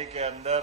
बड़वानी के अंदर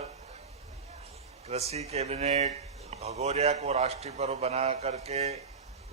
कृषि कैबिनेट भगोरिया को राष्ट्रीय पर्व बना करके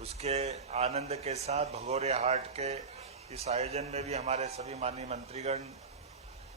उसके आनंद के साथ भगोरिया हाट के इस आयोजन में भी हमारे सभी माननीय मंत्रीगण,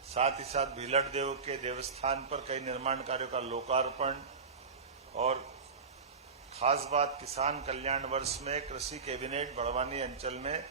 साथ ही साथ भीलट देव के देवस्थान पर कई निर्माण कार्यों का लोकार्पण और खास बात किसान कल्याण वर्ष में कृषि कैबिनेट बड़वानी अंचल में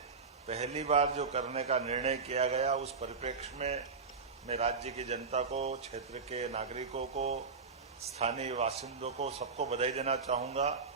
पहली बार जो करने का निर्णय किया गया, उस परिप्रेक्ष्य में मैं राज्य की जनता को, क्षेत्र के नागरिकों को, स्थानीय बासिंदों को सबको बधाई देना चाहूंगा।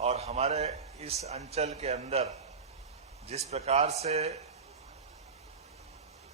और हमारे इस अंचल के अंदर जिस प्रकार से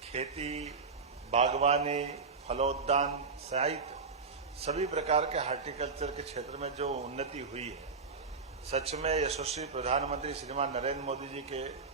खेती, बागवानी, फलोद्यान सहित सभी प्रकार के हार्टिकल्चर के क्षेत्र में जो उन्नति हुई है, सच में यशस्वी प्रधानमंत्री श्रीमान नरेंद्र मोदी जी के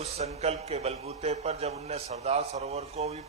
उस संकल्प के बलबूते पर जब उनने सरदार सरोवर को भी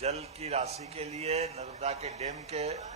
जल की राशि के लिए नर्मदा के डैम के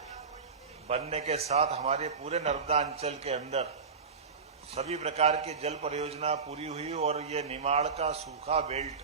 बनने के साथ हमारे पूरे नर्मदा अंचल के अंदर सभी प्रकार की जल परियोजना पूरी हुई और ये निमाड़ का सूखा बेल्ट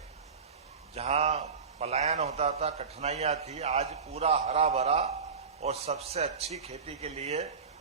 जहां पलायन होता था, कठिनाइयां थी, आज पूरा हरा भरा और सबसे अच्छी खेती के लिए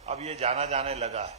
अब ये जाना जाने लगा है।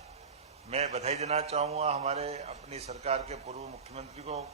मैं बधाई देना चाहूंगा हमारे अपनी सरकार के पूर्व मुख्यमंत्री को,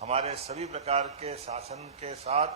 हमारे सभी प्रकार के शासन के साथ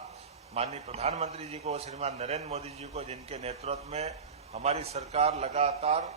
माननीय प्रधानमंत्री जी को, श्रीमान नरेंद्र मोदी जी को, जिनके नेतृत्व में हमारी सरकार लगातार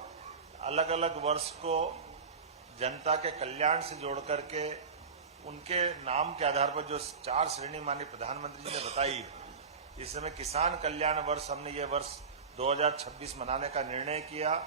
अलग अलग वर्ष को जनता के कल्याण से जोड़ करके उनके नाम के आधार पर जो 4 श्रेणी माननीय प्रधानमंत्री जी ने बताई, इस समय किसान कल्याण वर्ष हमने ये वर्ष 2026 मनाने का निर्णय किया।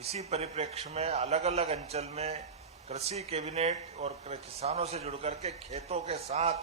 इसी परिप्रेक्ष्य में अलग अलग अंचल में कृषि कैबिनेट और किसानों से जुड़ करके खेतों के साथ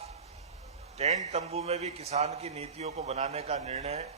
टेंट तंबू में भी किसान की नीतियों को बनाने का निर्णय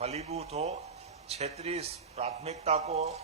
फलीभूत हो, क्षेत्रीय प्राथमिकता को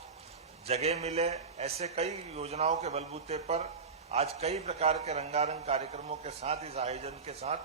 जगह मिले, ऐसे कई योजनाओं के बलबूते पर आज कई प्रकार के रंगारंग कार्यक्रमों के साथ इस आयोजन के साथ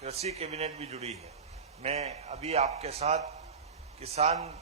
कृषि कैबिनेट भी जुड़ी है। मैं अभी आपके साथ किसान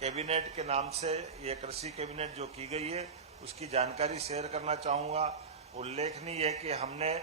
कैबिनेट के नाम से ये कृषि कैबिनेट जो की गई है उसकी जानकारी शेयर करना चाहूंगा। उल्लेखनीय है कि हमने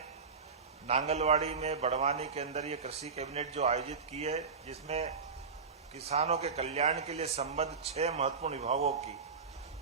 नांगलवाड़ी में बड़वानी के अंदर ये कृषि कैबिनेट जो आयोजित की है, जिसमें किसानों के कल्याण के लिए संबद्ध 6 महत्वपूर्ण विभागों की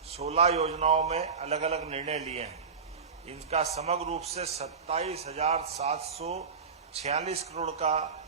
16 योजनाओं में अलग अलग निर्णय लिए हैं। इनका समग्र रूप से 27,746 करोड़ का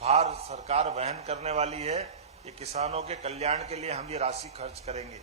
भार सरकार वहन करने वाली है। ये किसानों के कल्याण के लिए हम ये राशि खर्च करेंगे।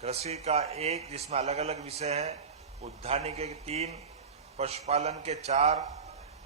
कृषि का 1, जिसमें अलग अलग विषय हैं, उद्यानिकी के 3, पशुपालन के 4,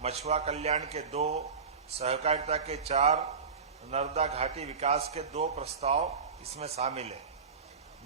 मछुआ कल्याण के 2, सहकारिता के 4, नर्मदा घाटी विकास के 2 प्रस्ताव इसमें शामिल है।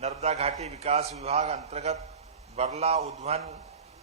नर्मदा घाटी विकास विभाग अंतर्गत बरला उद्वन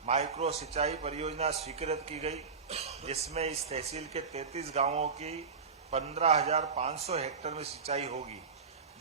माइक्रो सिंचाई परियोजना स्वीकृत की गई, जिसमें इस तहसील के 33 गांवों की 15,500 हेक्टेयर में सिंचाई होगी,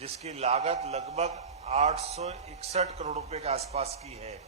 जिसकी लागत लगभग 861 करोड़ रुपए के आसपास की है।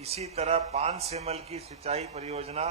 इसी तरह 5 सेमल की सिंचाई परियोजना,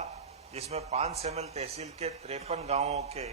जिसमें 5 सेमल तहसील के 53 गांवों के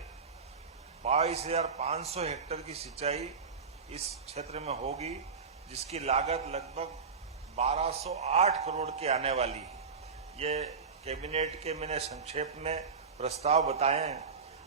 22,500 हेक्टेयर की सिंचाई इस क्षेत्र में होगी, जिसकी लागत लगभग 1208 करोड़ की आने वाली है। ये कैबिनेट के मैंने संक्षेप में प्रस्ताव बताए हैं।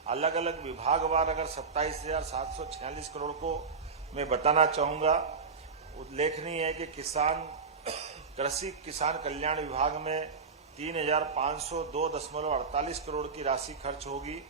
अलग अलग विभागवार अगर 27,746 करोड़ को मैं बताना चाहूंगा। उल्लेखनीय है कि कृषि किसान कल्याण विभाग में 3,502.48 करोड़ की राशि खर्च होगी।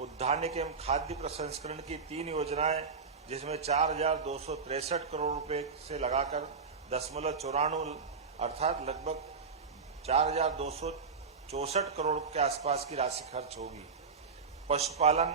उद्यानिकी एवं खाद्य प्रसंस्करण की 3 योजनाएं, जिसमें 4,263 करोड़ रुपए से लगाकर 0.94 अर्थात लगभग 4,264 करोड़ के आसपास की राशि खर्च होगी। पशुपालन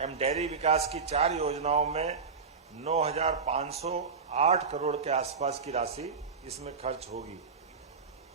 एवं डेयरी विकास की 4 योजनाओं में 9,508 करोड़ के आसपास की राशि इसमें खर्च होगी।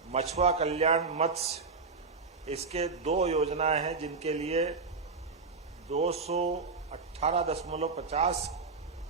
मछुआ कल्याण मत्स्य, इसके 2 योजनाएं हैं, जिनके लिए 218.50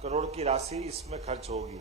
करोड़ की राशि इसमें खर्च होगी।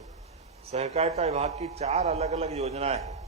सहकारिता विभाग की 4 अलग अलग योजनाएं हैं,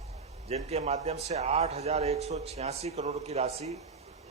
जिनके माध्यम से 8,186 करोड़ की राशि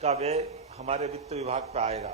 का व्यय हमारे वित्त विभाग पर आएगा।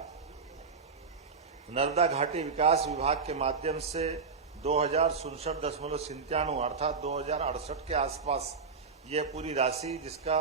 नर्मदा घाटी विकास विभाग के माध्यम से 2,067.97 अर्थात 2,068 के आसपास ये पूरी राशि, जिसका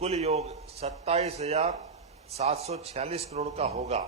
कुल योग 27,746 करोड़ का होगा।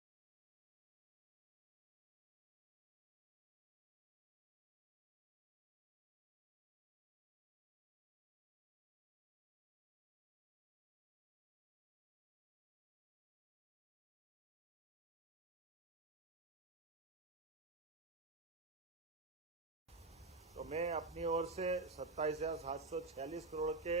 मैं अपनी ओर से 27,746 करोड़ के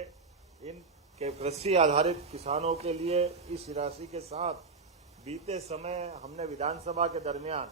इन कृषि आधारित किसानों के लिए इस राशि के साथ बीते समय हमने विधानसभा के दरमियान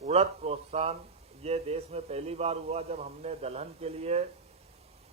उड़द प्रोत्साहन, ये देश में पहली बार हुआ जब हमने दलहन के लिए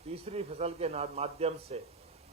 तीसरी फसल के माध्यम से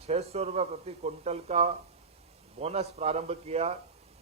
600 रुपये प्रति क्विंटल का बोनस प्रारंभ किया,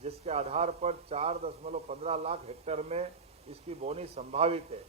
जिसके आधार पर 4.15 लाख हेक्टेयर में इसकी बोनी संभावित है।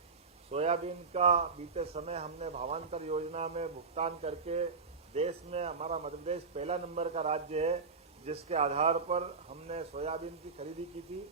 सोयाबीन का बीते समय हमने भावांतर योजना में भुगतान करके देश में हमारा मध्य प्रदेश पहला नंबर का राज्य है, जिसके आधार पर हमने सोयाबीन की खरीदी की थी।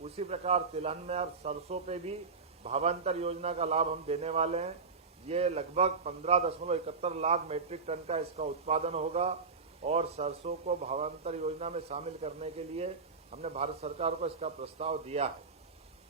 उसी प्रकार तिलहन में अब सरसों पे भी भावांतर योजना का लाभ हम देने वाले हैं। ये लगभग 15.71 लाख मीट्रिक टन का इसका उत्पादन होगा और सरसों को भावांतर योजना में शामिल करने के लिए हमने भारत सरकार को इसका प्रस्ताव दिया है।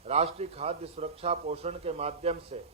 राष्ट्रीय खाद्य सुरक्षा पोषण के माध्यम से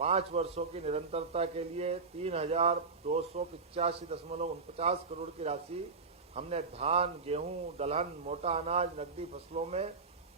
5 वर्षों की निरंतरता के लिए 3,285.49 करोड़ की राशि हमने धान, गेहूं, दलहन, मोटा अनाज, नकदी फसलों में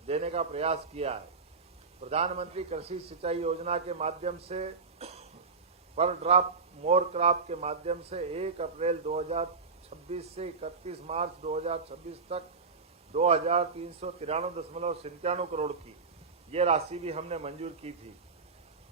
देने का प्रयास किया है। प्रधानमंत्री कृषि सिंचाई योजना के माध्यम से पर ड्रॉप मोर क्रॉप के माध्यम से 1 अप्रैल 2026 से 31 मार्च 2026 तक 2,393.97 करोड़ की ये राशि भी हमने मंजूर की थी।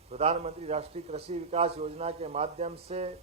प्रधानमंत्री राष्ट्रीय कृषि विकास योजना के माध्यम से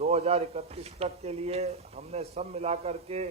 2031 तक के लिए हमने सब मिलाकर के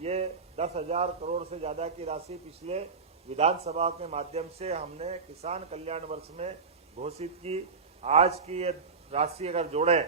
ये 10,000 करोड़ से ज्यादा की राशि पिछले विधानसभा के माध्यम से हमने किसान कल्याण वर्ष में घोषित की। आज की ये राशि अगर जोड़े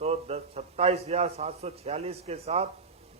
तो 27,746 के साथ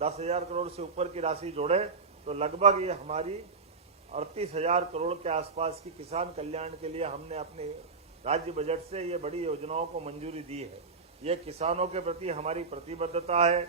10,000 करोड़ से ऊपर की राशि जोड़े तो लगभग ये हमारी 38,000 करोड़ के आसपास की किसान कल्याण के लिए हमने अपने राज्य बजट से ये बड़ी योजनाओं को मंजूरी दी है। ये किसानों के प्रति हमारी प्रतिबद्धता है,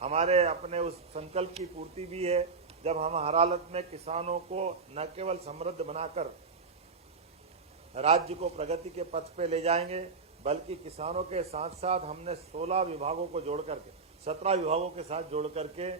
हमारे अपने उस संकल्प की पूर्ति भी है जब हम हर हालत में किसानों को न केवल समृद्ध बनाकर राज्य को प्रगति के पथ पे ले जाएंगे, बल्कि किसानों के साथ साथ हमने 16 विभागों को जोड़ करके 17 विभागों के साथ जोड़ करके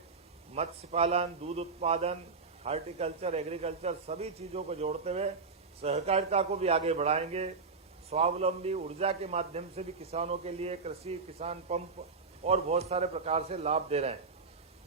मत्स्य पालन, दूध उत्पादन, हार्टिकल्चर, एग्रीकल्चर सभी चीजों को जोड़ते हुए सहकारिता को भी आगे बढ़ाएंगे। स्वावलंबी ऊर्जा के माध्यम से भी किसानों के लिए कृषि किसान पंप और बहुत सारे प्रकार से लाभ दे रहे हैं।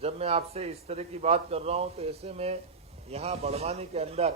जब मैं आपसे इस तरह की बात कर रहा हूं तो ऐसे में यहाँ बड़वानी के अंदर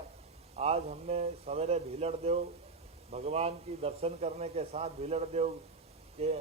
आज हमने सवेरे भीलड़ देव भगवान की दर्शन करने के साथ भीलड़ देव के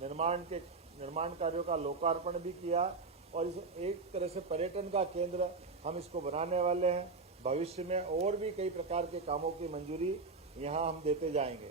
निर्माण कार्यों का लोकार्पण भी किया और इसे एक तरह से पर्यटन का केंद्र हम इसको बनाने वाले हैं। भविष्य में और भी कई प्रकार के कामों की मंजूरी यहाँ हम देते जाएंगे।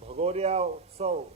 भगोरिया उत्सव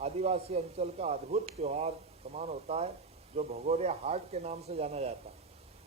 आदिवासी अंचल का अद्भुत त्योहार समान होता है जो भगोरिया हाट के नाम से जाना जाता है।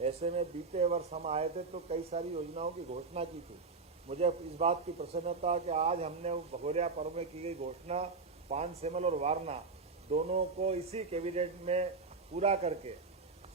ऐसे में बीते वर्ष हम आए थे तो कई सारी योजनाओं की घोषणा की थी। मुझे इस बात की प्रसन्नता कि आज हमने भगोरिया पर्व में की गई घोषणा पान सेमल और वारना दोनों को इसी कैबिनेट में पूरा करके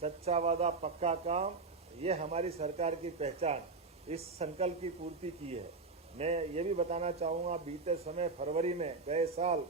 सच्चा वादा पक्का काम, ये हमारी सरकार की पहचान, इस संकल्प की पूर्ति की है। मैं ये भी बताना चाहूँगा बीते समय फरवरी में गए साल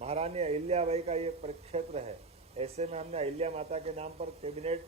महारानी अहिल्याबाई का ये परिक्षेत्र है। ऐसे में हमने अहिल्या माता के नाम पर कैबिनेट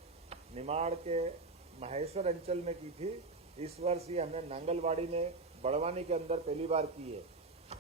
निमाड़ के महेश्वर अंचल में की थी। इस वर्ष ये हमने नांगलवाड़ी में बड़वानी के अंदर पहली बार की है।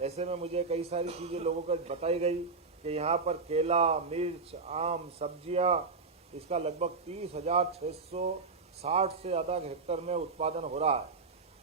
ऐसे में मुझे कई सारी चीजें लोगों को बताई गई कि यहाँ पर केला, मिर्च, आम, सब्जियां इसका लगभग 30,660 से ज्यादा हेक्टेयर में उत्पादन हो रहा है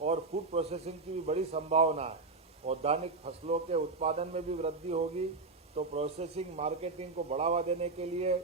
और फूड प्रोसेसिंग की भी बड़ी संभावना है। औद्यानिक फसलों के उत्पादन में भी वृद्धि होगी तो प्रोसेसिंग मार्केटिंग को बढ़ावा देने के लिए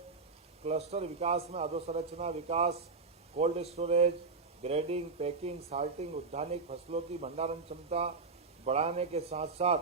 क्लस्टर विकास में अधोसंरचना विकास, cold storage, grading, packing, salting, औद्यानिक फसलों की भंडारण क्षमता बढ़ाने के साथ साथ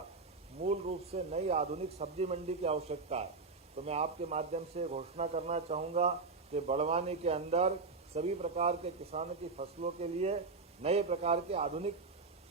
मूल रूप से नई आधुनिक सब्जी मंडी की आवश्यकता है। तो मैं आपके माध्यम से घोषणा करना चाहूँगा कि बड़वानी के अंदर सभी प्रकार के किसानों की फसलों के लिए नए प्रकार के आधुनिक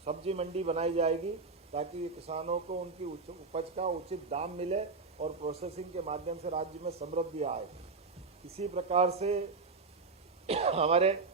सब्जी मंडी बनाई जाएगी ताकि किसानों को उनकी उपज का उचित दाम मिले और प्रोसेसिंग के माध्यम से राज्य में समृद्धि आए। इसी प्रकार से हमारे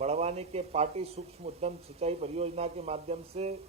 बड़वानी के पाटी सूक्ष्म उद्यम सिंचाई परियोजना के माध्यम से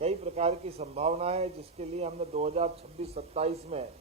कई प्रकार की संभावना है, जिसके लिए हमने 2026-27 में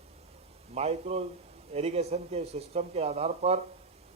माइक्रो इरिगेशन के सिस्टम के आधार पर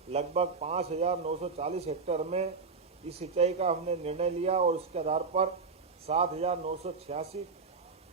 लगभग 5,940 हेक्टेयर में इस सिंचाई का हमने निर्णय लिया और उसके आधार पर 7,986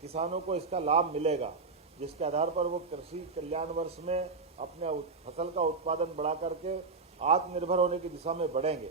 किसानों को इसका लाभ मिलेगा, जिसके आधार पर वो कृषि कल्याण वर्ष में अपने फसल का उत्पादन बढ़ा करके आत्मनिर्भर होने की दिशा में बढ़ेंगे।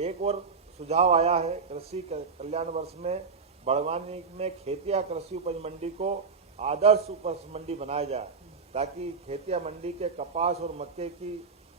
एक और सुझाव आया है, कृषि कल्याण वर्ष में बड़वानी में खेतिया कृषि उपज मंडी को आदर्श उपज मंडी बनाया जाए, ताकि खेतिया मंडी के कपास और मक्के की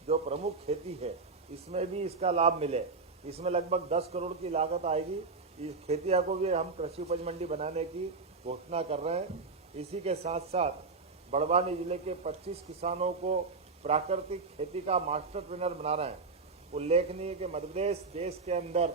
जो प्रमुख खेती है इसमें भी इसका लाभ मिले। इसमें लगभग 10 करोड़ की लागत आएगी। इस खेतिया को भी हम कृषि उपज मंडी बनाने की घोषणा कर रहे हैं। इसी के साथ साथ बड़वानी जिले के 25 किसानों को प्राकृतिक खेती का मास्टर ट्रेनर बना रहे हैं। उल्लेखनीय कि मध्य प्रदेश देश के अंदर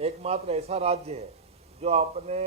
एकमात्र ऐसा राज्य है जो अपने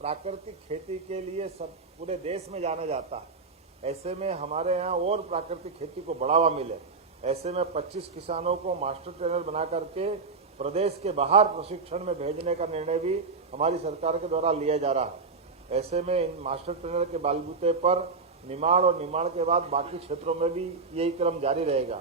प्राकृतिक खेती के लिए सब पूरे देश में जाना जाता है। ऐसे में हमारे यहाँ और प्राकृतिक खेती को बढ़ावा मिले, ऐसे में 25 किसानों को मास्टर ट्रेनर बना करके प्रदेश के बाहर प्रशिक्षण में भेजने का निर्णय भी हमारी सरकार के द्वारा लिया जा रहा है। ऐसे में इन मास्टर ट्रेनर के बलबूते पर निमाड़ और निमाड़ के बाद बाकी क्षेत्रों में भी यही क्रम जारी रहेगा।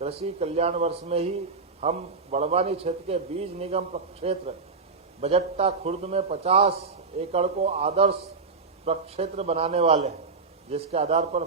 कृषि कल्याण वर्ष में ही हम बड़वानी क्षेत्र के बीज निगम प्रक्षेत्र बजट्टा खुर्द में 50 एकड़ को आदर्श प्रक्षेत्र बनाने वाले हैं, जिसके आधार पर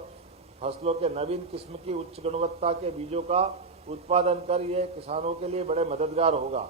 फसलों के नवीन किस्म की उच्च गुणवत्ता के बीजों का उत्पादन कर ये किसानों के लिए बड़े मददगार होगा।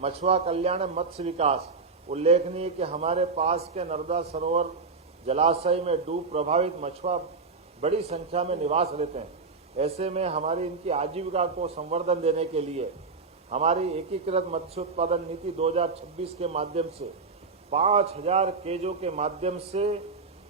मछुआ कल्याण मत्स्य विकास, उल्लेखनीय कि हमारे पास के नर्मदा सरोवर जलाशय में डूब प्रभावित मछुआ बड़ी संख्या में निवास रहते हैं। ऐसे में हमारी इनकी आजीविका को संवर्धन देने के लिए हमारी एकीकृत मत्स्य उत्पादन नीति 2026 के माध्यम से 5000 केजों के माध्यम से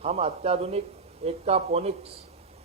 हम अत्याधुनिक एक्वापोनिक्स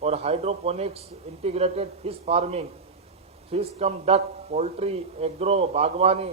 और hydroponics integrated fish farming, fish cum duck, poultry, agro, बागवानी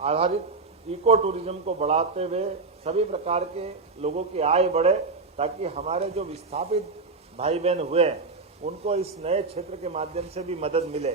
आधारित इको टूरिज्म को बढ़ाते हुए सभी प्रकार के लोगों की आय बढ़े, ताकि हमारे जो विस्थापित भाई बहन हुए हैं उनको इस नए क्षेत्र के माध्यम से भी मदद मिले।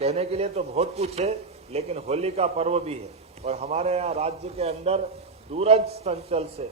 कहने के लिए तो बहुत कुछ है, लेकिन होली का पर्व भी है और हमारे यहाँ राज्य के अंदर दूरस्थ अंचल से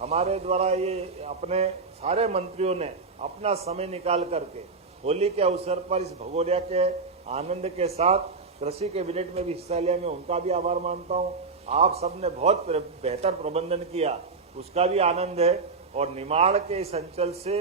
हमारे द्वारा ये अपने सारे मंत्रियों ने अपना समय निकाल करके होली के अवसर पर इस भगोरिया के आनंद के साथ कृषि कैबिनेट में भी हिस्सा लिया। मैं उनका भी आभार मानता हूँ। आप सबने बहुत बेहतर प्रबंधन किया, उसका भी आनंद है। और निमाड़ के इस अंचल से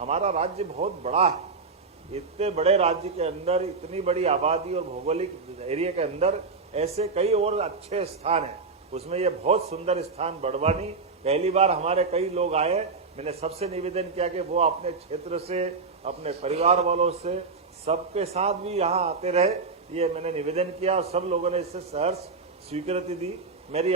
हमारा राज्य बहुत बड़ा है। इतने बड़े राज्य के अंदर इतनी बड़ी आबादी और भौगोलिक एरिया के अंदर ऐसे कई और अच्छे स्थान हैं, उसमें ये बहुत सुंदर स्थान बड़वानी। पहली बार हमारे कई लोग आए, मैंने सबसे निवेदन किया कि वो अपने क्षेत्र से, अपने परिवार वालों से, सबके साथ भी यहाँ आते रहे, ये मैंने निवेदन किया और सब लोगों ने इससे सहर्ष स्वीकृति दी। मेरी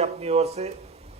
अपनी ओर से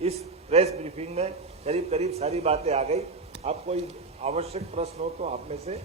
इस प्रेस ब्रीफिंग में करीब करीब सारी बातें आ गई। अब कोई आवश्यक प्रश्न हो तो आप में से,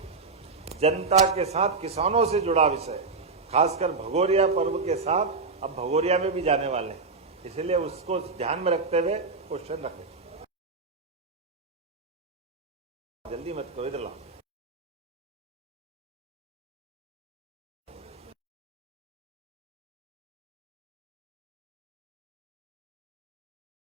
जनता के साथ किसानों से जुड़ा विषय, खासकर भगोरिया पर्व के साथ अब भगोरिया में भी जाने वाले हैं, इसलिए उसको ध्यान में रखते हुए क्वेश्चन रखें। जल्दी मत करो, इधर लाओ।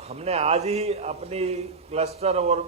हमने आज ही अपनी क्लस्टर और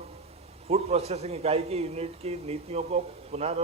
फूड प्रोसेसिंग इकाई की यूनिट की नीतियों को पुनः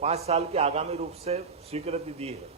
5 साल के आगामी रूप से स्वीकृति दी है,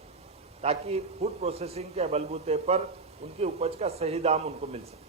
ताकि फूड प्रोसेसिंग के बलबूते पर उनकी उपज का सही दाम उनको मिल सके।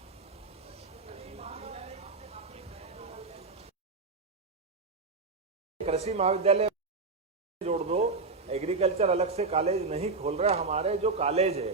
कृषि महाविद्यालय जोड़ दो, एग्रीकल्चर अलग से कॉलेज नहीं खोल रहे। हमारे जो कॉलेज है,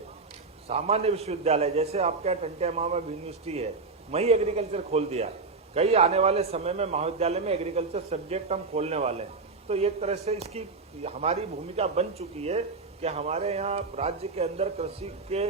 सामान्य विश्वविद्यालय जैसे आपके टंटियामा में यूनिवर्सिटी है, वही एग्रीकल्चर खोल दिया। कई आने वाले समय में महाविद्यालय में एग्रीकल्चर सब्जेक्ट हम खोलने वाले हैं। तो एक तरह से इसकी हमारी भूमिका बन चुकी है कि हमारे यहाँ राज्य के अंदर कृषि के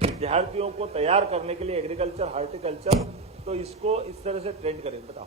विद्यार्थियों को तैयार करने के लिए एग्रीकल्चर, हार्टिकल्चर, तो इसको इस तरह से ट्रेंड करें। बताओ।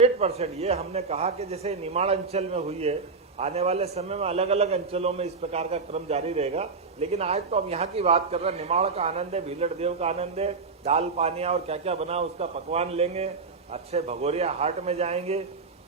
%, ये हमने कहा कि जैसे निमाड़ अंचल में हुई है, आने वाले समय में अलग अलग अंचलों में इस प्रकार का क्रम जारी रहेगा। लेकिन आज तो हम यहाँ की बात कर रहे हैं। निमाड़ का आनंद है, भीलड़ देव का आनंद है, दाल पानिया और क्या क्या बना उसका पकवान लेंगे। अच्छे भगोरिया हाट में जाएंगे।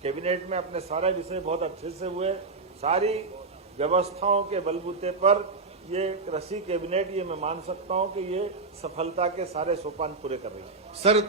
कैबिनेट में अपने सारे विषय बहुत अच्छे से हुए। सारी व्यवस्थाओं के बलबूते पर ये कृषि कैबिनेट, ये मैं मान सकता हूं कि ये सफलता के सारे सोपान पूरे कर रही है। सर,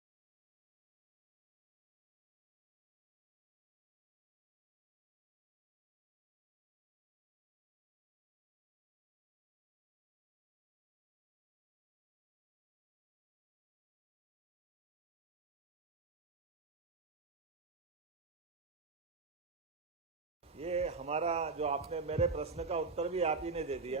ये हमारा जो आपने मेरे प्रश्न का उत्तर भी आप ही ने दे दिया।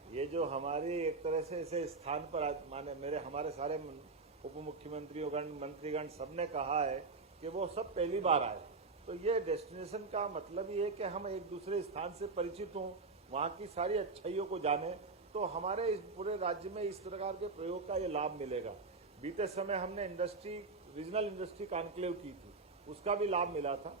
ये जो हमारी एक तरह से इसे स्थान पर माने हमारे सारे उप मुख्यमंत्रीगण, मंत्रीगण सबने कहा है कि वो सब पहली बार आए। तो ये डेस्टिनेशन का मतलब ये है कि हम एक दूसरे स्थान से परिचित हों, वहाँ की सारी अच्छाइयों को जाने, तो हमारे इस पूरे राज्य में इस प्रकार के प्रयोग का ये लाभ मिलेगा। बीते समय हमने रीजनल इंडस्ट्री कॉन्क्लेव की थी, उसका भी लाभ मिला था।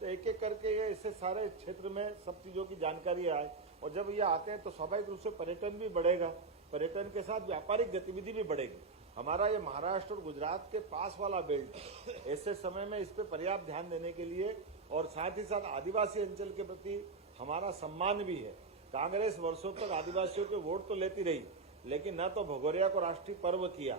तो एक एक करके ये इससे सारे क्षेत्र में सब चीजों की जानकारी आए, और जब ये आते हैं तो स्वाभाविक रूप से पर्यटन भी बढ़ेगा, पर्यटन के साथ व्यापारिक गतिविधि भी बढ़ेगी। हमारा ये महाराष्ट्र और गुजरात के पास वाला बेल्ट, ऐसे समय में इस पे पर्याप्त ध्यान देने के लिए, और साथ ही साथ आदिवासी अंचल के प्रति हमारा सम्मान भी है। कांग्रेस वर्षों तक आदिवासियों के वोट तो लेती रही, लेकिन न तो भगोरिया को राष्ट्रीय पर्व किया,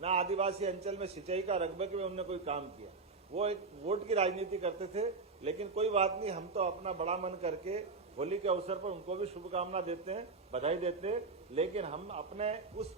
न आदिवासी अंचल में सिंचाई का रकबे में उन्होंने कोई काम किया। वो एक वोट की राजनीति करते थे। लेकिन कोई बात नहीं, हम तो अपना बड़ा मन करके होली के अवसर पर उनको भी शुभकामना देते हैं, बधाई देते हैं। लेकिन हम अपने उस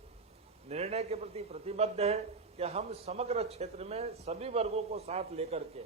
निर्णय के प्रति प्रतिबद्ध है कि हम समग्र क्षेत्र में सभी वर्गों को साथ लेकर के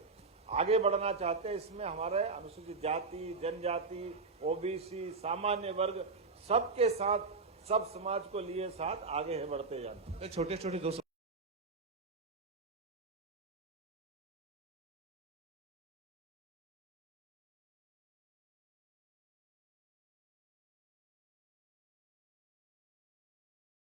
आगे बढ़ना चाहते हैं। इसमें हमारे अनुसूचित जाति, जनजाति, ओबीसी, सामान्य वर्ग, सबके साथ, सब समाज को लिए साथ आगे है बढ़ते जाना। छोटे छोटे दो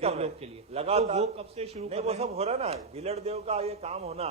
लोग के लिए लगातार तो वो कब से शुरू कर वो सब हो रहा है ना। भीलड़ देव का ये काम होना,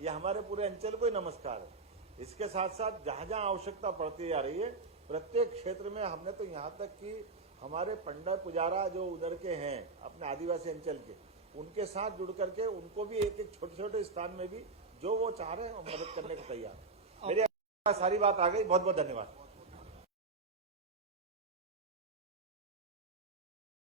ये हमारे पूरे अंचल को ही नमस्कार है। इसके साथ साथ जहां जहां आवश्यकता पड़ती जा रही है, प्रत्येक क्षेत्र में हमने तो यहाँ तक कि हमारे पंडा पुजारा जो उधर के हैं अपने आदिवासी अंचल के, उनके साथ जुड़ करके उनको भी एक एक छोटे छोटे स्थान में भी जो वो चाह रहे हैं मदद करने को तैयार है। मेरी सारी बात आ गई। बहुत बहुत धन्यवाद।